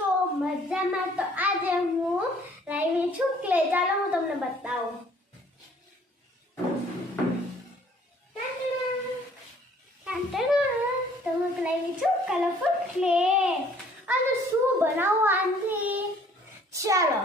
છો? મજામાં? તો આજે હું લાવી છું ક્લે. ચાલો હું તમને બતાવું. તો હું લાવી છું કલરફુલ ક્લે. અને શું બનાવું આનાથી? ચાલો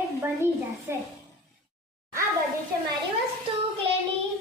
એક બની જશે. આ બધી છે મારી વસ્તુ ક્લેની.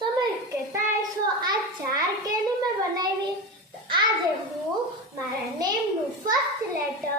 તમે કહેતા હશો આ 4 કેની મેં બનાવી. તો આજે હું મારા નેમનું ફર્સ્ટ લેટર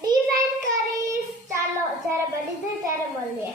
ડિઝાઇન કરીશ. ચાલો જ્યારે બની જાય ત્યારે મળીએ.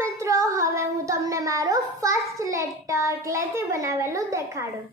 મિત્રો હવે હું તમને મારું ફર્સ્ટ લેટર ક્લેથી બનાવેલું દેખાડું.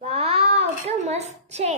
વાવ, તો મસ્ત છે.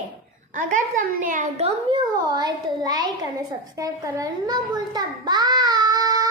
અગર તમને આ ગમ્યું હોય તો લાઈક અને સબસ્ક્રાઇબ કરવાનું ન ભૂલતા. બાય.